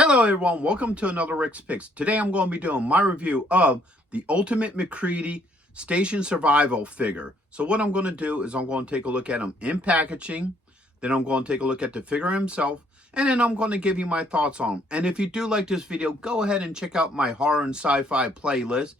Hello everyone, welcome to another Rick's Picks. Today I'm going to be doing my review of the Ultimate Macready Station Survival figure. So what I'm going to do is I'm going to take a look at him in packaging, then I'm going to take a look at the figure himself, and then I'm going to give you my thoughts on him. And if you do like this video, go ahead and check out my horror and sci-fi playlist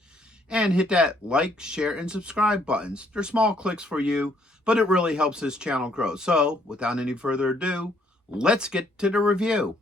and hit that like, share, and subscribe buttons. They're small clicks for you, but it really helps this channel grow. So without any further ado, let's get to the review.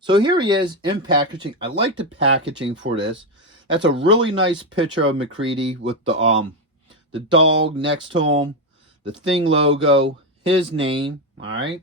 So here he is in packaging. I like the packaging for this. That's a really nice picture of Macready with the dog next to him, the Thing logo, his name. All right.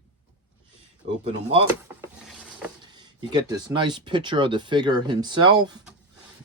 Open him up. You get this nice picture of the figure himself.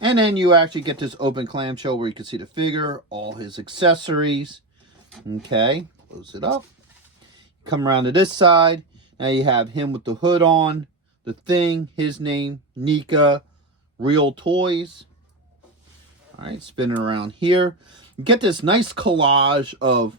And then you actually get this open clamshell where you can see the figure, all his accessories. Okay. Close it up. Come around to this side. Now you have him with the hood on. The Thing, his name, NECA, Real Toys. All right, spinning around here. You get this nice collage of,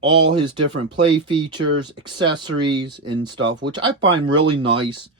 all his different play features, accessories, and stuff, which I find really nice.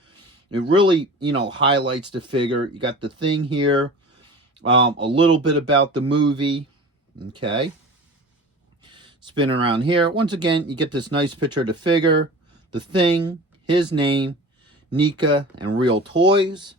It really, highlights the figure. You got the Thing here. A little bit about the movie. Okay. Spinning around here. Once again, you get this nice picture of the figure, the Thing, his name, NECA, and Real Toys.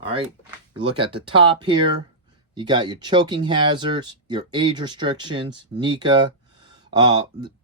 All right, you look at the top here. You got your choking hazards, your age restrictions, NECA.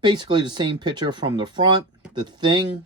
Basically the same picture from the front, the Thing.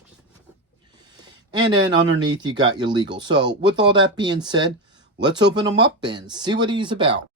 And then underneath you got your legal. So with all that being said, let's open them up and see what he's about.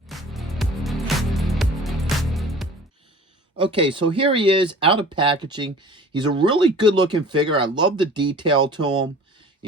Okay, so here he is out of packaging. He's a really good looking figure. I love the detail to him.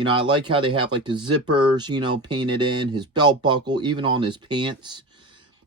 I like how they have like the zippers, painted in, his belt buckle, even on his pants.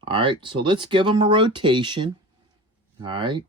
All right, so let's give him a rotation. All right.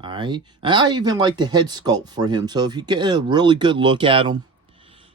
All right. And I even like the head sculpt for him. So if you get a really good look at him,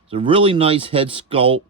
it's a really nice head sculpt.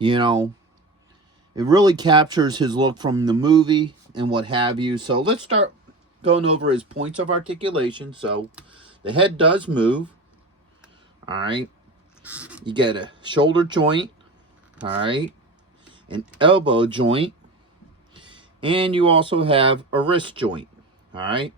It really captures his look from the movie and what have you. So let's start going over his points of articulation. So the head does move. All right. You get a shoulder joint. All right. An elbow joint. And you also have a wrist joint. All right.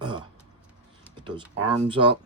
Get those arms up.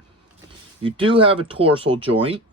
You do have a torso joint.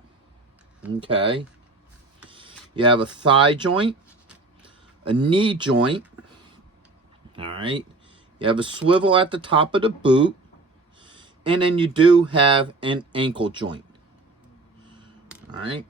Okay. You have a thigh joint, a knee joint. All right. You have a swivel at the top of the boot. And then you do have an ankle joint. All right.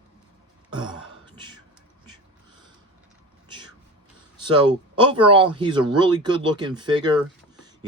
So overall, he's a really good looking figure.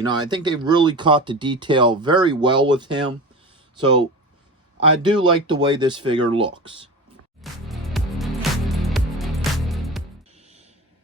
I think they really caught the detail very well with him. So I do like the way this figure looks.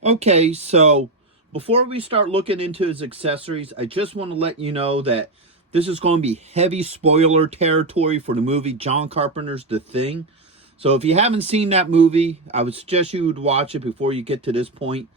Okay, so before we start looking into his accessories, I just want to let you know that this is going to be heavy spoiler territory for the movie John Carpenter's The Thing. So if you haven't seen that movie, I would suggest you would watch it before you get to this point,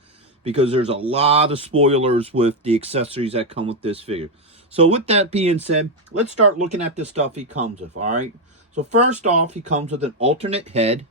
because there's a lot of spoilers with the accessories that come with this figure. So with that being said, let's start looking at the stuff he comes with, all right? So first off, he comes with an alternate head.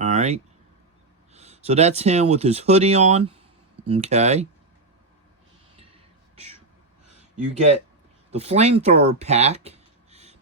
All right. So that's him with his hoodie on. Okay. You get the flamethrower pack.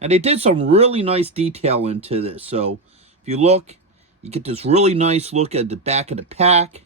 And they did some really nice detail into this. So if you look, you get this really nice look at the back of the pack.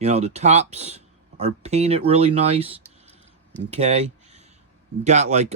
The tops are painted really nice. Okay. You got like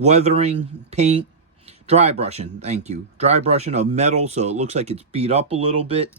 weathering paint. Dry brushing, thank you. Dry brushing of metal, so it looks like it's beat up a little bit.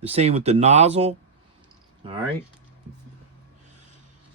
The same with the nozzle. All right.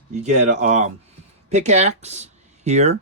You get a pickaxe here.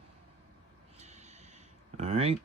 All right.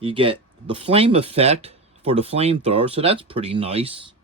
You get the flame effect for the flamethrower, so that's pretty nice.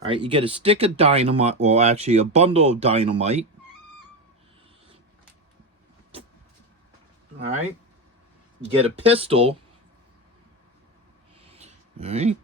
All right, you get a stick of dynamite, well, actually a bundle of dynamite. All right. You get a pistol. All right.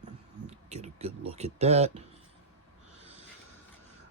Get a good look at that.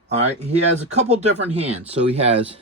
All right. He has a couple different hands. So he has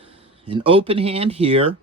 an open hand here.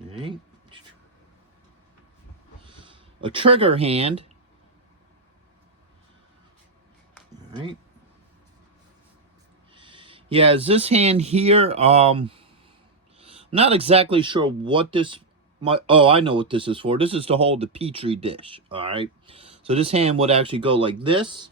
All right. A trigger hand. All right. He has this hand here. Not exactly sure what this might. Oh, I know what this is for. This is to hold the Petri dish. All right. So this hand would actually go like this.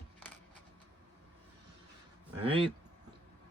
All right.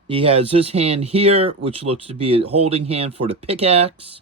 He has this hand here, which looks to be a holding hand for the pickaxe.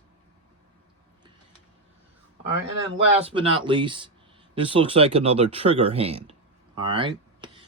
All right. And then last but not least, this looks like another trigger hand. All right.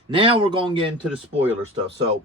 Now we're going to get into the spoiler stuff. So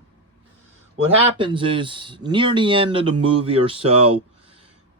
what happens is near the end of the movie or so,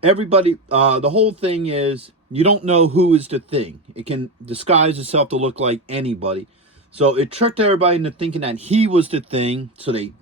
everybody, the whole thing is you don't know who is the thing. It can disguise itself to look like anybody. So it tricked everybody into thinking that he was the thing. So they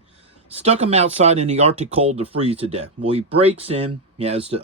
stuck him outside in the Arctic cold to freeze to death. Well, he breaks in. He has the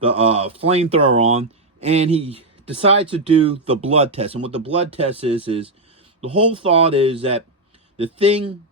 flamethrower on, and he decides to do the blood test. And what the blood test is the whole thought is that the thing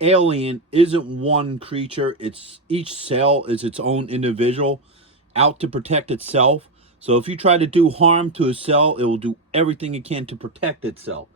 alien isn't one creature. It's each cell is its own individual out to protect itself. So if you try to do harm to a cell, it will do everything it can to protect itself.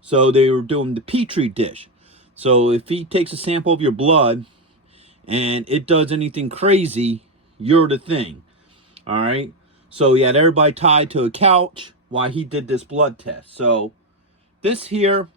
So they were doing the Petri dish. So if he takes a sample of your blood and it does anything crazy, you're the thing. All right. So he had everybody tied to a couch while he did this blood test. So this here,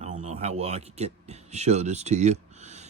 I don't know how well I could show this to you,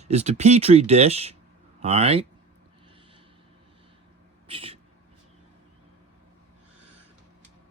is the Petri dish. All right.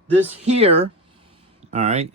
This here, all right,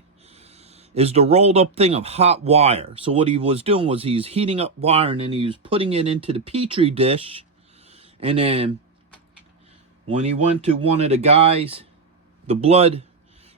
is the rolled up thing of hot wire. So what he was doing was he's heating up wire and then he was putting it into the Petri dish. And then when he went to one of the guys, the blood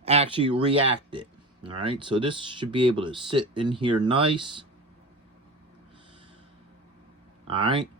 actually reacted. All right, so this should be able to sit in here nice. All right.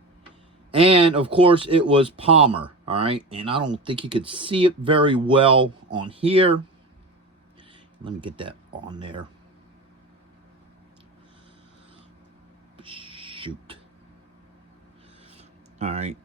And, of course, it was Palmer. All right. And I don't think you could see it very well on here. Let me get that on there. Shoot. All right.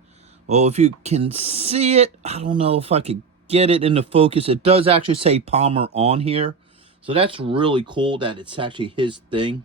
Well, if you can see it, I don't know if I could get it into focus. It does actually say Palmer on here. So that's really cool that it's actually his thing.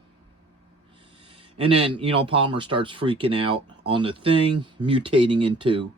And then, you know, Palmer starts freaking out on the thing, mutating into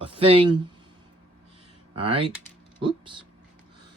a thing. All right. Oops.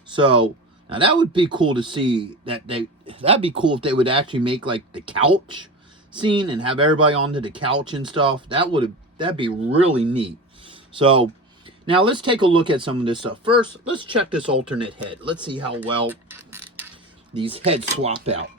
So, now that would be cool to see. That'd be cool if they would actually make like the couch scene and have everybody onto the couch and stuff. That'd be really neat. So, now let's take a look at some of this stuff. First, let's check this alternate head. Let's see how well these heads swap out.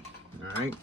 All right.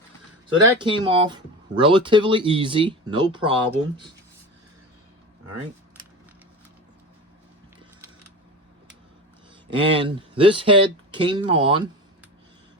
So that came off relatively easy, no problems. All right. And this head came on,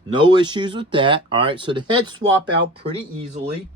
no issues with that. All right, so the heads swap out pretty easily.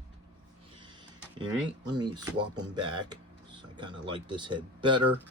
All right, let me swap them back. So I kind of like this head better.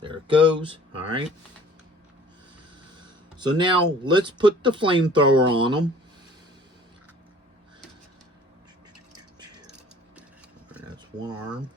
There it goes. All right. So now let's put the flamethrower on them. That's one arm.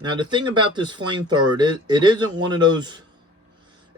Now the thing about this flamethrower, it isn't one of those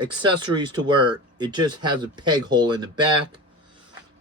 accessories to where it just has a peg hole in the back.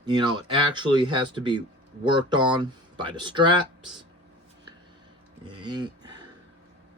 You know, it actually has to be worked on by the straps.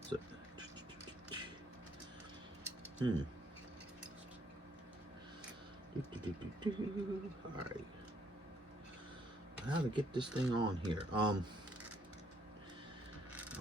So, all right. How to get this thing on here? Oh,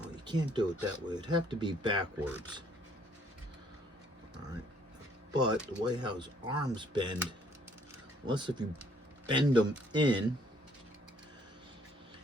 you can't do it that way. It'd have to be backwards. All right. But the way how his arms bend, unless if you bend them in.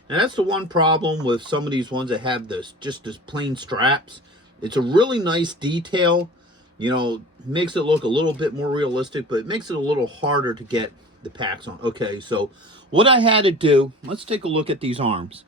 And that's the one problem with some of these ones that have just this plain straps. It's a really nice detail, You know, makes it look a little bit more realistic, but it makes it a little harder to get the packs on. Okay, so what I had to do, let's take a look at these arms.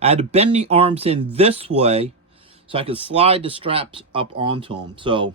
I had to bend the arms in this way so I could slide the straps up onto them. So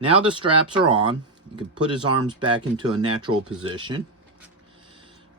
now the straps are on. You can put his arms back into a natural position.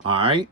All right.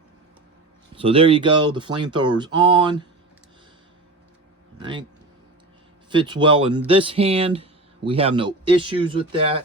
So there you go. The flamethrower's on. All right. Fits well in this hand. We have no issues with that.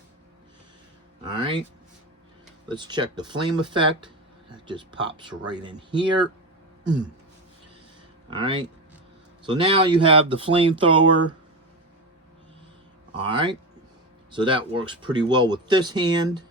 All right. Let's check the flame effect. That just pops right in here. All right. So now you have the flamethrower. All right. So that works pretty well with this hand.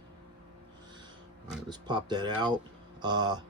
All right, let's pop that out. All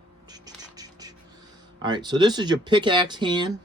right, so this is your pickaxe hand.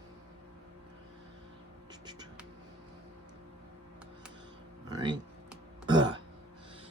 All right.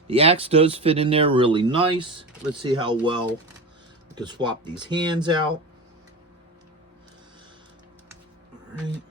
The axe does fit in there really nice. Let's see how well I can swap these hands out. All right.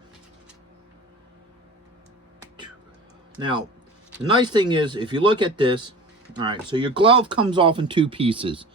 Now, the nice thing is, if you look at this, all right, so your glove comes off in two pieces.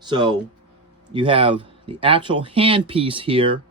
So you have the actual hand piece here,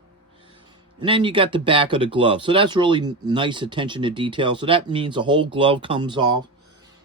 and then you got the back of the glove. So that's really nice attention to detail. So that means the whole glove comes off.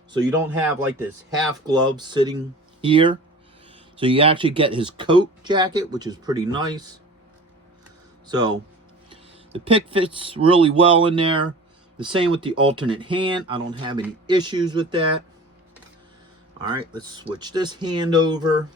So you don't have like this half glove sitting here. So you actually get his coat jacket, which is pretty nice. So the pick fits really well in there. The same with the alternate hand. I don't have any issues with that. All right, let's switch this hand over.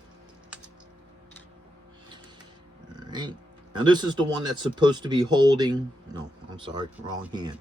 All right. Now this is the one that's supposed to be holding. No, I'm sorry, wrong hand.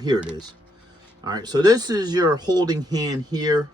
Here it is. All right, so this is your holding hand here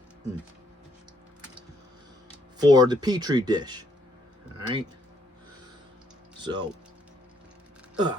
for the Petri dish. All right. So, all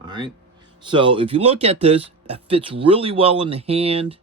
right. So if you look at this, that fits really well in the hand.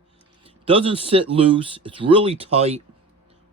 Doesn't sit loose. It's really tight.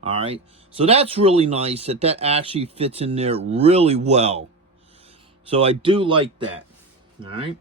All right. So that's really nice that actually fits in there really well. So I do like that. All right.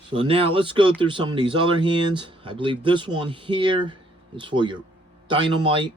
So now let's go through some of these other hands. I believe this one here is for your dynamite.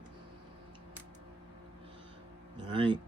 All right.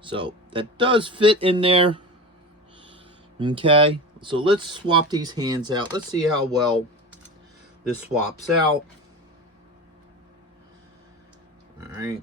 So that does fit in there. Okay. So let's swap these hands out. Let's see how well this swaps out. All right.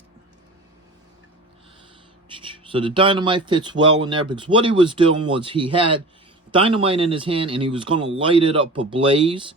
So the dynamite fits well in there because what he was doing was he had dynamite in his hand and he was going to light it up ablaze.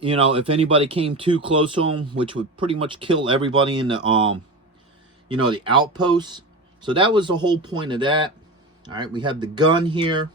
You know, if anybody came too close to him, which would pretty much kill everybody in the, you know, the outposts. So that was the whole point of that. All right, we have the gun here.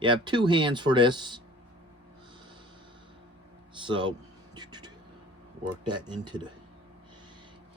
You have two hands for this. So, work that into the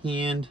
hand.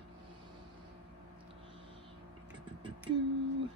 All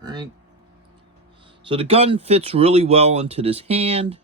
right. So the gun fits really well into this hand.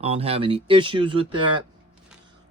I don't have any issues with that.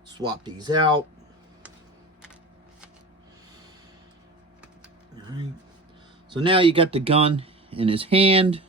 Swap these out. All right. So now you got the gun in his hand.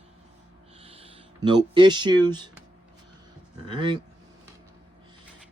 No issues. All right.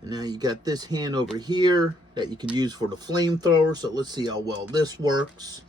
And now you got this hand over here that you can use for the flamethrower. So let's see how well this works.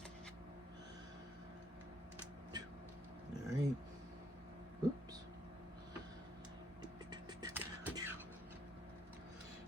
All right. Oops.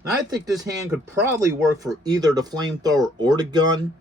I think this hand could probably work for either the flamethrower or the gun.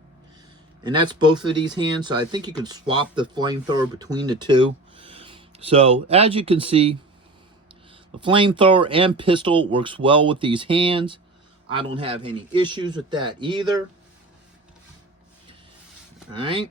And that's both of these hands. So I think you can swap the flamethrower between the two. So as you can see, the flamethrower and pistol works well with these hands. I don't have any issues with that either. All right.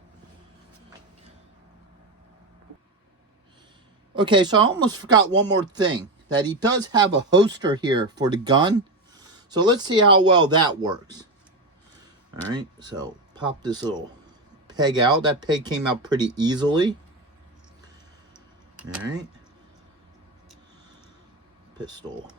Okay, so I almost forgot one more thing. That he does have a holster here for the gun. So let's see how well that works. All right, so pop this little peg out. That peg came out pretty easily. All right. Pistol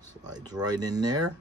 slides right in there.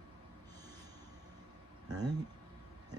All right.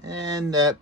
And that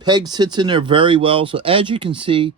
peg sits in there very well. So as you can see,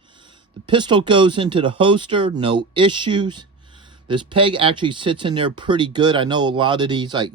the pistol goes into the holster, no issues. This peg actually sits in there pretty good. I know a lot of these like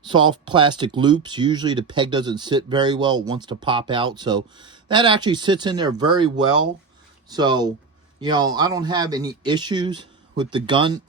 soft plastic loops, usually the peg doesn't sit very well. It wants to pop out. So that actually sits in there very well. So, you know, I don't have any issues with the gun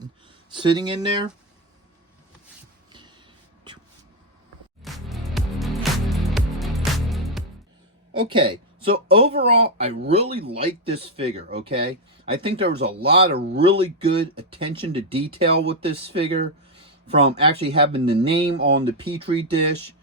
sitting in there. Okay, so overall, I really like this figure, okay? I think there was a lot of really good attention to detail with this figure, from actually having the name on the Petri dish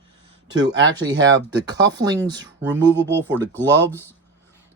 to actually have the cufflinks removable for the gloves.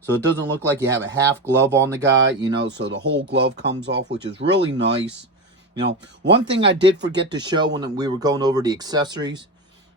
So it doesn't look like you have a half glove on the guy, you know, so the whole glove comes off, which is really nice. You know, one thing I did forget to show when we were going over the accessories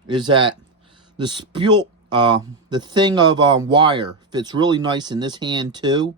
is that the spool, the thing of wire fits really nice in this hand too.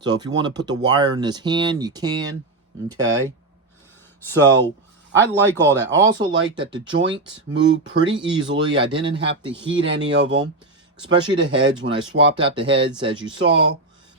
So if you want to put the wire in this hand, you can. Okay. So I like all that. I also like that the joints move pretty easily. I didn't have to heat any of them, especially the heads. When I swapped out the heads, as you saw,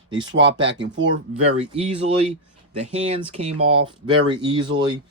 they swap back and forth very easily. The hands came off very easily.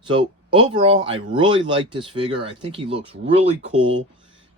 So overall, I really like this figure. I think he looks really cool.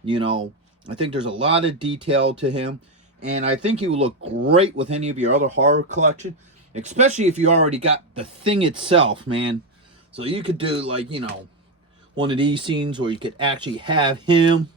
You know, I think there's a lot of detail to him. And I think he will look great with any of your other horror collection. Especially if you already got the thing itself, man. So you could do, like, you know, one of these scenes where you could actually have him,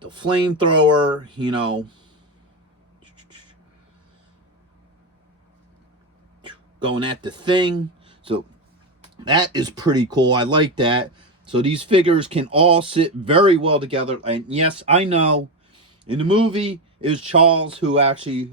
the flamethrower, you know, going at the thing. So that is pretty cool. I like that. So these figures can all sit very well together. And yes, I know in the movie it was Charles who actually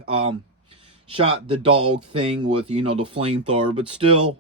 shot the dog thing with, you know, the flamethrower. But still,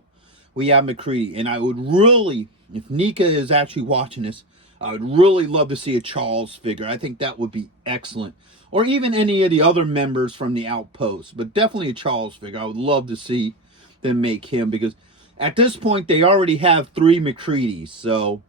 we have Macready. And I would really, if NECA is actually watching this, I would really love to see a Charles figure. I think that would be excellent. Or even any of the other members from the Outpost. But definitely a Charles figure. I would love to see them make him, because at this point they already have 3 Macreadys. So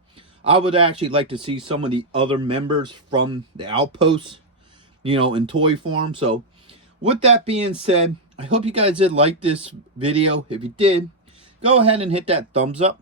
I would actually like to see some of the other members from the Outpost, you know, in toy form. So with that being said, I hope you guys did like this video. If you did, go ahead and hit that thumbs up,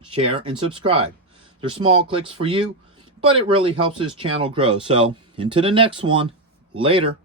share, and subscribe. They're small clicks for you, but it really helps this channel grow. So, into the next one. Later.